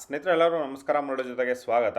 ಸ್ನೇಹಿತರೆ ಎಲ್ಲರೂ ನಮಸ್ಕಾರ ಮಾಡೋದ್ರ ಜೊತೆಗೆ ಸ್ವಾಗತ.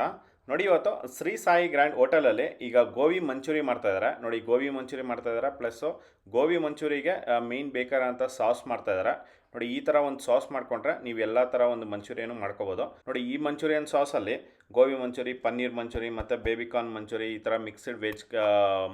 ನೋಡಿ, ಇವತ್ತು ಶ್ರೀ ಸಾಯಿ ಗ್ರ್ಯಾಂಡ್ ಹೋಟೆಲಲ್ಲಿ ಈಗ ಗೋಬಿ ಮಂಚೂರಿ ಮಾಡ್ತಾಯಿದ್ದಾರೆ. ನೋಡಿ, ಗೋಬಿ ಮಂಚೂರಿ ಮಾಡ್ತಾಯಿದ್ದಾರೆ, ಪ್ಲಸ್ಸು ಗೋಬಿ ಮಂಚೂರಿಗೆ ಮೇಯ್ನ್ ಬೇಕಾದಂಥ ಸಾಸ್ ಮಾಡ್ತಾಯಿದ್ದಾರೆ. ನೋಡಿ, ಈ ಥರ ಒಂದು ಸಾಸ್ ಮಾಡಿಕೊಂಡ್ರೆ ನೀವು ಎಲ್ಲ ಥರ ಒಂದು ಮಂಚೂರಿಯನ್ನು ಮಾಡ್ಕೋಬೋದು. ನೋಡಿ, ಈ ಮಂಚೂರಿಯನ್ ಸಾಸಲ್ಲಿ ಗೋಬಿ ಮಂಚೂರಿ, ಪನ್ನೀರ್ ಮಂಚೂರಿ ಮತ್ತು ಬೇಬಿಕಾರ್ನ್ ಮಂಚೂರಿ, ಈ ಥರ ಮಿಕ್ಸ್ಡ್ ವೆಜ್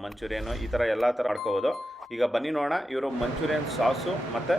ಮಂಚೂರಿಯನ್ನು ಈ ಥರ ಎಲ್ಲ ಥರ ಮಾಡ್ಕೋಬೋದು. ಈಗ ಬನ್ನಿ ನೋಡೋಣ, ಇವರು ಮಂಚೂರಿಯನ್ ಸಾಸು ಮತ್ತು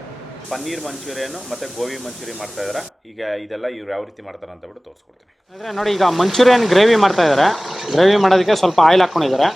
ಪನ್ನೀರ್ ಮಂಚೂರಿಯನ್ನು ಮತ್ತು ಗೋಬಿ ಮಂಚೂರಿ ಮಾಡ್ತಾಯಿದ್ದಾರೆ. ಈಗ ಇದೆಲ್ಲ ಇವ್ರು ಯಾವ ರೀತಿ ಮಾಡ್ತಾರೆ ಅಂತ ಬಿಟ್ಟು ತೋರಿಸ್ಕೊಡ್ತೀನಿ. ಅಂದರೆ ನೋಡಿ, ಈಗ ಮಂಚೂರಿಯನ್ ಗ್ರೇವಿ ಮಾಡ್ತಾಯಿದ್ದಾರೆ. ಗ್ರೇವಿ ಮಾಡೋದಕ್ಕೆ ಸ್ವಲ್ಪ ಆಯಿಲ್ ಹಾಕ್ಕೊಂಡಿದ್ದಾರೆ.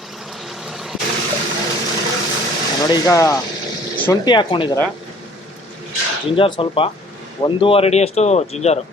ನೋಡಿ, ಈಗ ಶುಂಠಿ ಹಾಕ್ಕೊಂಡಿದ್ದಾರೆ, ಜಿಂಜರ್ ಸ್ವಲ್ಪ 1.5 ಅಡಿಯಷ್ಟು ಜಿಂಜರು,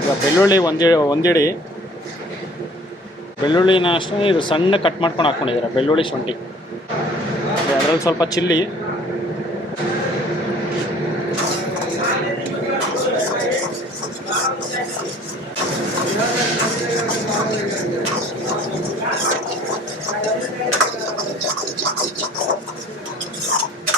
ಈಗ ಬೆಳ್ಳುಳ್ಳಿ ಒಂದಿಡಿ ಬೆಳ್ಳುಳ್ಳಿನ ಅಷ್ಟು ಇದು ಸಣ್ಣ ಕಟ್ ಮಾಡ್ಕೊಂಡು ಹಾಕ್ಕೊಂಡಿದ್ದಾರೆ. ಬೆಳ್ಳುಳ್ಳಿ ಶುಂಠಿ, ಅದರಲ್ಲಿ ಸ್ವಲ್ಪ ಚಿಲ್ಲಿ,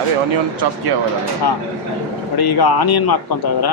अरे ऑनियन चॉप किया हुआ है। ಹಾಂ ನೋಡಿ, ಈಗ ಆನಿಯನ್ ಹಾಕ್ಕೊತಾ ಇದ್ದಾರೆ.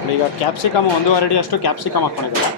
ನೋಡಿ, ಈಗ ಕ್ಯಾಪ್ಸಿಕಮ್ 1.5 ಅಡಿಯಷ್ಟು ಕ್ಯಾಪ್ಸಿಕಮ್ ಹಾಕ್ಕೊಂಡಿದ್ದಾರೆ.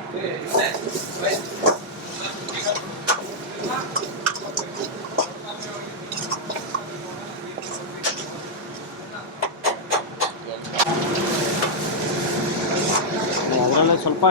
ಅದರಲ್ಲೇ ಸ್ವಲ್ಪ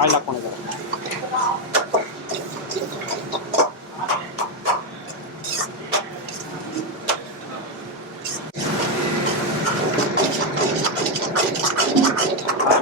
ಆಯಿಲ್ ಹಾಕ್ಕೊಂಡಿದ್ದಾರೆ.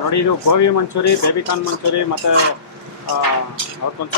ನೋಡಿ, ಇದು ಗೋಬಿ ಮಂಚೂರಿ, ಬೇಬಿಕಾರ್ನ್ ಮಂಚೂರಿ ಮತ್ತು ಅವ್ರಕೊಂತ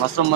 ಮಶ್ರೂಮ್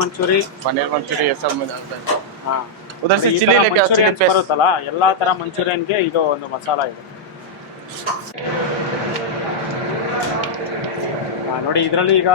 ಮಂಚೂರಿ, पनीर मंचूरी ये सब में डालता है। ಹಾಂ, उधर से चिली लेके आओ, चिली पेस्ट ಬರುತ್ತಲ್ಲ, ಎಲ್ಲ ಥರ ಮಂಚೂರಿಯನ್ಗೆ ಇದು ಒಂದು ಮಸಾಲ ಇದೆ. ನೋಡಿ, ಇದರಲ್ಲಿ ಈಗ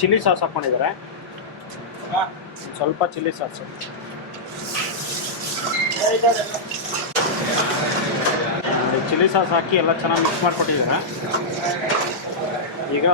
ಚಿಲ್ಲಿ ಸಾಸ್ ಹಾಕ್ಕೊಂಡಿದ್ದಾರೆ, ಸ್ವಲ್ಪ ಚಿಲ್ಲಿ ಸಾಸು. ಚಿಲ್ಲಿ ಸಾಸ್ ಹಾಕಿ ಎಲ್ಲ ಚೆನ್ನಾಗಿ ಮಿಕ್ಸ್ ಮಾಡಿಕೊಟ್ಟಿದ್ದಾರೆ. ಈಗ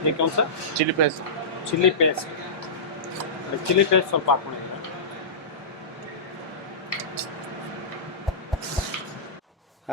ಇದಕ್ಕೆ ಒಂದು चिली पेस्ट ಚಿಲ್ಲಿ ಪೇಸ್ಟ್ ಸ್ವಲ್ಪ ಹಾಕ್ಕೊಂಡಿದ್ದಾರೆ.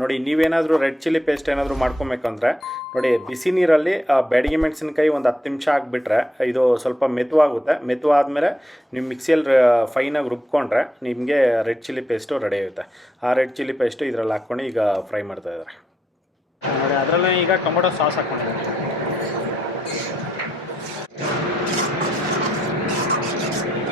ನೋಡಿ, ನೀವೇನಾದರೂ ರೆಡ್ ಚಿಲ್ಲಿ ಪೇಸ್ಟ್ ಏನಾದರೂ ಮಾಡ್ಕೊಬೇಕಂದ್ರೆ ನೋಡಿ, ಬಿಸಿ ನೀರಲ್ಲಿ ಬ್ಯಾಡಗಿ ಮೆಣಸಿನ್ಕಾಯಿ ಒಂದು 10 ನಿಮಿಷ ಹಾಕ್ಬಿಟ್ರೆ ಇದು ಸ್ವಲ್ಪ ಮೆತ್ತವಾಗುತ್ತೆ. ಮೆತ್ತವಾದ್ಮೇಲೆ ನೀವು ಮಿಕ್ಸಿಯಲ್ಲಿ ಫೈನಾಗಿ ರುಬ್ಕೊಂಡ್ರೆ ನಿಮಗೆ ರೆಡ್ ಚಿಲ್ಲಿ ಪೇಸ್ಟು ರೆಡಿ ಆಗುತ್ತೆ. ಆ ರೆಡ್ ಚಿಲ್ಲಿ ಪೇಸ್ಟು ಇದರಲ್ಲಿ ಹಾಕ್ಕೊಂಡು ಈಗ ಫ್ರೈ ಮಾಡ್ತಾಯಿದ್ದಾರೆ. ನೋಡಿ, ಅದರಲ್ಲೇ ಈಗ ಟೊಮೊಟೊ ಸಾಸ್ ಹಾಕ್ಕೊಂಡಿದ್ದಾರೆ.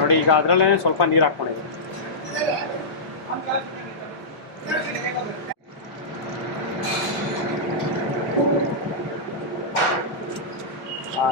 ನೋಡಿ, ಈಗ ಅದರಲ್ಲೇ ಸ್ವಲ್ಪ ನೀರು ಹಾಕ್ಕೊಂಡಿದ್ದಾರೆ.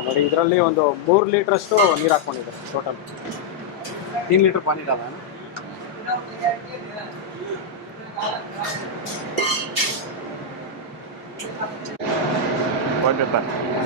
ನೋಡಿ, ಇದರಲ್ಲಿ ಒಂದು 3 ಲೀಟ್ರಷ್ಟು ನೀರು ಹಾಕ್ಕೊಂಡಿದ್ದಾರೆ. ಟೋಟಲ್ 3 ಲೀಟ್ರ್ ಪಾನಿ ಇದ್ದಾವೆ.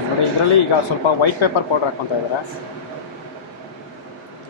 ನೋಡಿ, ಇದರಲ್ಲಿ ಈಗ ಸ್ವಲ್ಪ ವೈಟ್ ಪೇಪರ್ ಪೌಡರ್ ಹಾಕ್ಕೊತಾ ಇದ್ದಾರೆ.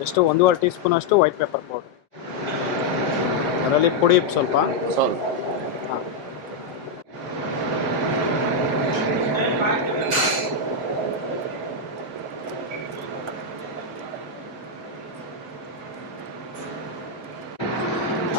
ಎಷ್ಟು 1.5 ಟೀ ಸ್ಪೂನ್ ಅಷ್ಟು ವೈಟ್ ಪೇಪರ್ ಪೌಡರ್. ಅದರಲ್ಲಿ ಪುಡಿ ಸ್ವಲ್ಪ ಸಾಲ್ಟ್. ಹಾಂ,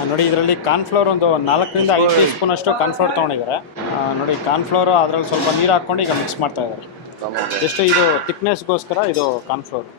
ನೋಡಿ, ಇದರಲ್ಲಿ ಕಾರ್ನ್ಫ್ಲೋರ್ ಒಂದು 4ರಿಂದ 5 ಟೀ ಸ್ಪೂನ್ ಅಷ್ಟು ಕಾರ್ನ್ಫ್ಲೋರ್ ತೊಗೊಂಡಿದ್ದಾರೆ. ನೋಡಿ, ಕಾರ್ನ್ಫ್ಲೋರು ಅದರಲ್ಲಿ ಸ್ವಲ್ಪ ನೀರು ಹಾಕ್ಕೊಂಡು ಈಗ ಮಿಕ್ಸ್ ಮಾಡ್ತಾ ಇದ್ದಾರೆ. ಎಷ್ಟು ಇದು ಥಿಕ್ನೆಸ್ಗೋಸ್ಕರ ಇದು ಕಾರ್ನ್ಫ್ಲೋರ್.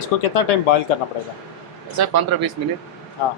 इसको कितना टाइम बॉईल करना पड़ेगा? Sir 15-20 minute. हाँ,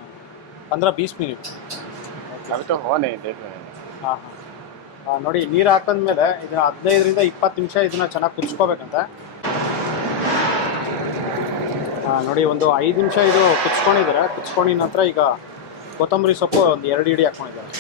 15-20 मिनट अभी तो हो नहीं, देख रहे हैं। ಹಾಂ ಹಾಂ ನೋಡಿ, ನೀರು ಹಾಕಿದ್ಮೇಲೆ ಇದನ್ನ 15ರಿಂದ 20 ನಿಮಿಷ ಇದನ್ನ ಚೆನ್ನಾಗಿ ಕುದಿಸ್ಕೋಬೇಕಂತ. ನೋಡಿ, ಒಂದು 5 ನಿಮಿಷ ಇದು ಕುದಿಸ್ಕೊಂಡಿದ್ದಾರೆ. ಕುದಿಸ್ಕೊಂಡಿದ ನಂತರ ಈಗ ಕೊತ್ತಂಬರಿ ಸೊಪ್ಪು ಒಂದು 2 ಹಿಡಿ ಹಾಕ್ಕೊಂಡಿದ್ದಾರೆ.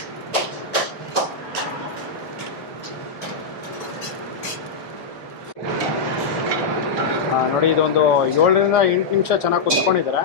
ನೋಡಿ, ಇದೊಂದು 7ರಿಂದ 8 ನಿಮಿಷ ಚೆನ್ನಾಗಿ ಕುದಿಸ್ಕೊಂಡಿದ್ದಾರೆ.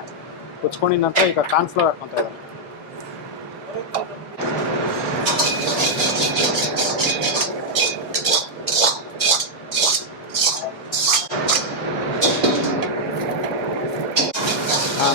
ಕುದಿಸ್ಕೊಂಡಿದ ನಂತರ ಈಗ ಕಾರ್ನ್ಫ್ಲೋರ್ ಹಾಕ್ಕೊತಾ ಇದ್ದಾರೆ.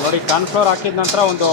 ನೋಡಿ, ಕಾರ್ನ್ಫ್ಲೋರ್ ಹಾಕಿದ ನಂತರ ಒಂದು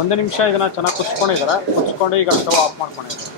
1 ನಿಮಿಷ ಇದನ್ನು ಚೆನ್ನಾಗಿ ಕುದಿಸ್ಕೊಂಡಿದ್ದಾರೆ. ಕುದಿಸ್ಕೊಂಡು ಈಗ ಸ್ಟವ್ ಆಫ್ ಮಾಡ್ಕೊಂಡಿದ್ದಾರೆ.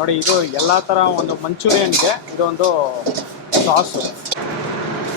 ನೋಡಿ ಇದು ಎಲ್ಲ ಥರ ಒಂದು ಮಂಚೂರಿಯನ್ಗೆ ಇದೊಂದು ಸಾಸು.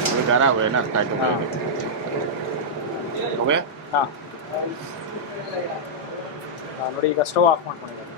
अभी गाना हुआ है ना फ्राई तो हाँ। हो गया ಹಾಂ ನೋಡಿ ಈಗ ಸ್ಟವ್ ಆಫ್ ಮಾಡ್ಕೊಂಡಿದ್ದಾರೆ.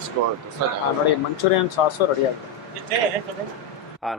इसको दूसरा ನೋಡಿ ಮಂಚೂರಿಯನ್ ಸಾಸು ರೆಡಿ ಆಗಿದೆ.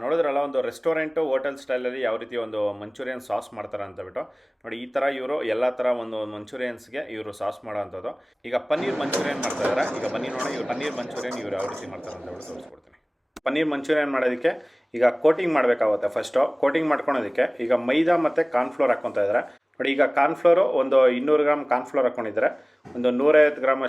ನೋಡಿದ್ರಲ್ಲ, ಒಂದು ರೆಸ್ಟೋರೆಂಟು ಹೋಟೆಲ್ ಸ್ಟೈಲಲ್ಲಿ ಯಾವ ರೀತಿ ಒಂದು ಮಂಚೂರಿಯನ್ ಸಾಸ್ ಮಾಡ್ತಾರೆ ಅಂತ ಬಿಟ್ಟು ನೋಡಿ, ಈ ಥರ ಇವರು ಎಲ್ಲ ಥರ ಒಂದು ಮಂಚೂರಿಯನ್ಸ್ಗೆ ಇವರು ಸಾಸ್ ಮಾಡೋ ಅಂಥದ್ದು. ಈಗ ಪನ್ನೀರ್ ಮಂಚೂರಿಯನ್ ಮಾಡ್ತಾ ಇದ್ದಾರೆ. ಈಗ ಬನ್ನಿ ನೋಡೋಣ ಇವ್ರು ಪನ್ನೀರ್ ಮಂಚೂರಿಯನ್ ಇವ್ರು ಯಾವ ರೀತಿ ಮಾಡ್ತಾರೆ ಅಂತ ಬಿಟ್ಟು ತೋರಿಸ್ಕೊಡ್ತೀನಿ. ಪನ್ನೀರ್ ಮಂಚೂರಿಯನ್ ಮಾಡೋದಕ್ಕೆ ಈಗ ಕೋಟಿಂಗ್ ಮಾಡಬೇಕಾಗುತ್ತೆ. ಫಸ್ಟು ಕೋಟಿಂಗ್ ಮಾಡ್ಕೊಳೋದಕ್ಕೆ ಈಗ ಮೈದಾ ಮತ್ತು ಕಾರ್ನ್ಫ್ಲೋರ್ ಹಾಕ್ಕೊತಾ ಇದ್ದಾರೆ. ನೋಡಿ, ಈಗ ಕಾರ್ನ್ಫ್ಲೋರು ಒಂದು 200 ಗ್ರಾಮ್ ಕಾರ್ನ್ಫ್ಲೋರ್ ಹಾಕ್ಕೊಂಡಿದ್ದಾರೆ. ಒಂದು 150 ಗ್ರಾಮ್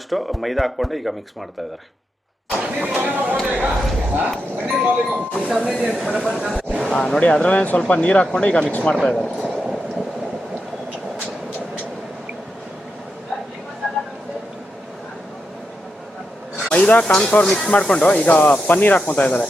ಅಷ್ಟು ಮೈದಾ ಹಾಕ್ಕೊಂಡು ಈಗ ಮಿಕ್ಸ್ ಮಾಡ್ತಾ ಇದ್ದಾರೆ. ನೋಡಿ ಅದರಲ್ಲೇ ಸ್ವಲ್ಪ ನೀರು ಹಾಕ್ಕೊಂಡು ಈಗ ಮಿಕ್ಸ್ ಮಾಡ್ತಾ ಇದ್ದಾರೆ. ಮೈದಾ ಕಾರ್ನ್ಫ್ಲೋರ್ ಮಿಕ್ಸ್ ಮಾಡಿಕೊಂಡು ಈಗ ಪನ್ನೀರ್ ಹಾಕ್ಕೊತಾ ಇದ್ದಾರೆ.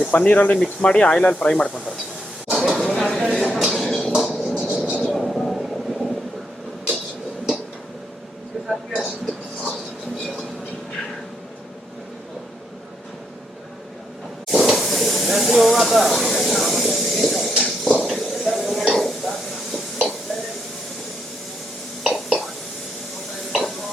ಈ ಪನ್ನೀರಲ್ಲಿ ಮಿಕ್ಸ್ ಮಾಡಿ ಆಯಿಲಲ್ಲಿ ಫ್ರೈ ಮಾಡ್ಕೊತಾರೆ.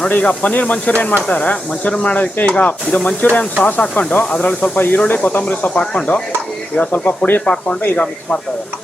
ನೋಡಿ ಈಗ ಪನ್ನೀರ್ ಮಂಚೂರಿಯನ್ ಮಾಡ್ತಾರೆ. ಮಂಚೂರಿಯನ್ ಮಾಡೋದಕ್ಕೆ ಈಗ ಇದು ಮಂಚೂರಿಯನ್ ಸಾಸ್ ಹಾಕ್ಕೊಂಡು ಅದರಲ್ಲಿ ಸ್ವಲ್ಪ ಈರುಳ್ಳಿ ಕೊತ್ತಂಬರಿ ಸೊಪ್ಪು ಹಾಕ್ಕೊಂಡು ಈಗ ಸ್ವಲ್ಪ ಪುಡಿ ಹಾಕ್ಕೊಂಡು ಈಗ ಮಿಕ್ಸ್ ಮಾಡ್ತಾ ಇದ್ದಾರೆ.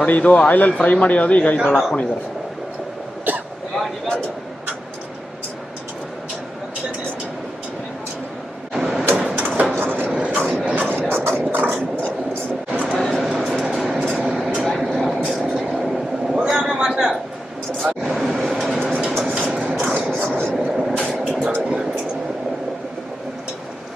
ನೋಡಿ ಇದು ಆಯಿಲಲ್ಲಿ ಫ್ರೈ ಮಾಡಿರೋದು ಈಗ ಇದ್ರಲ್ಲಿ ಹಾಕ್ಕೊಂಡಿದ್ದಾರೆ.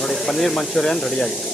ನೋಡಿ ಪನ್ನೀರ್ ಮಂಚೂರಿಯನ್ ರೆಡಿಯಾಗಿದೆ.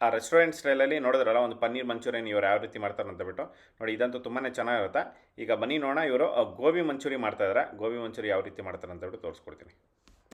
ಆ ರೆಸ್ಟೋರೆಂಟ್ ಸ್ಟೈಲಲ್ಲಿ ನೋಡಿದ್ರಲ್ಲ, ಒಂದು ಪನ್ನೀರ್ ಮಂಚೂರಿಯನ್ ಇವರು ಯಾವ ರೀತಿ ಮಾಡ್ತಾರೆ ಅಂತ ಬಿಟ್ಟು ನೋಡಿ, ಇದಂತೂ ತುಂಬಾ ಚೆನ್ನಾಗಿರುತ್ತೆ. ಈಗ ಬನ್ನಿ ನೋಡೋಣ ಇವರು ಗೋಬಿ ಮಂಚೂರಿ ಮಾಡ್ತಾ ಇದ್ದಾರೆ. ಗೋಬಿ ಮಂಚೂರಿ ಯಾವ ರೀತಿ ಮಾಡ್ತಾರೆ ಅಂತ ಬಿಟ್ಟು ತೋರಿಸ್ಕೊಡ್ತೀನಿ.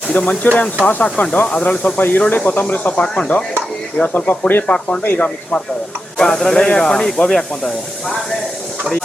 ಇದು ಮಂಚೂರಿಯನ್ ಸಾಸ್ ಹಾಕ್ಕೊಂಡು ಅದರಲ್ಲಿ ಸ್ವಲ್ಪ ಈರುಳ್ಳಿ ಕೊತ್ತಂಬರಿ ಸೊಪ್ಪು ಹಾಕ್ಕೊಂಡು ಈಗ ಸ್ವಲ್ಪ ಪುಡಿ ಹಾಕ್ಕೊಂಡು ಈಗ ಮಿಕ್ಸ್ ಮಾಡ್ತಾ ಇದ್ದಾರೆ. ಅದರಲ್ಲೇ ಹಾಕೊಂಡು ಈ ಗೋಬಿ ಹಾಕ್ಕೊತಾ ಇದ್ದಾರೆ. ನೋಡಿ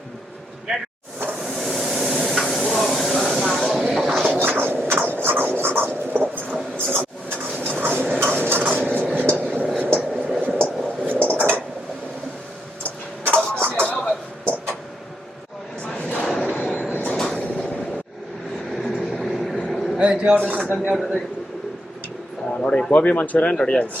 ನೋಡಿ ಗೋಬಿ ಮಂಚೂರಿಯನ್ ರೆಡಿಯಾಗಿದೆ.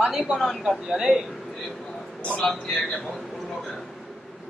पानी कौन ऑन कर दिया रे?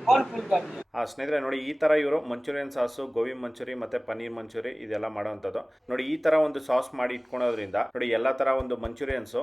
कौन फुल कर दिया? ಸ್ನೇಹಿತರೆ ನೋಡಿ, ಈ ಥರ ಇವರು ಮಂಚೂರಿಯನ್ ಸಾಸು, ಗೋಬಿ ಮಂಚೂರಿ ಮತ್ತು ಪನ್ನೀರ್ ಮಂಚೂರಿ ಇದೆಲ್ಲ ಮಾಡೋವಂಥದ್ದು. ನೋಡಿ, ಈ ಥರ ಒಂದು ಸಾಸ್ ಮಾಡಿ ಇಟ್ಕೊಳೋದ್ರಿಂದ ನೋಡಿ ಎಲ್ಲ ಥರ ಒಂದು ಮಂಚೂರಿಯನ್ಸು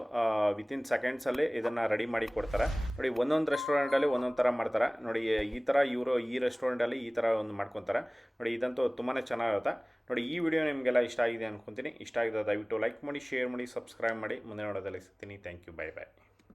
ವಿತಿನ್ ಸೆಕೆಂಡ್ಸಲ್ಲಿ ಇದನ್ನು ರೆಡಿ ಮಾಡಿ ಕೊಡ್ತಾರೆ. ನೋಡಿ, ಒಂದೊಂದು ರೆಸ್ಟೋರೆಂಟಲ್ಲಿ ಒಂದೊಂದು ಥರ ಮಾಡ್ತಾರೆ. ನೋಡಿ, ಈ ಥರ ಇವರು ಈ ರೆಸ್ಟೋರೆಂಟಲ್ಲಿ ಈ ಥರ ಒಂದು ಮಾಡ್ಕೊತಾರೆ. ನೋಡಿ, ಇದಂತೂ ತುಂಬಾ ಚೆನ್ನಾಗಿರುತ್ತೆ. ನೋಡಿ, ಈ ವಿಡಿಯೋ ನಿಮಗೆಲ್ಲ ಇಷ್ಟ ಆಗಿದೆ ಅನ್ಕೊತೀನಿ. ಇಷ್ಟ ಆಗಿದೆ ದಯವಿಟ್ಟು ಲೈಕ್ ಮಾಡಿ, ಶೇರ್ ಮಾಡಿ, ಸಬ್ಸ್ಕ್ರೈಬ್ ಮಾಡಿ. ಮುಂದೆ ನೋಡೋದಲ್ಲಿ ಸಿಗ್ತೀನಿ. Thank you. Bye bye.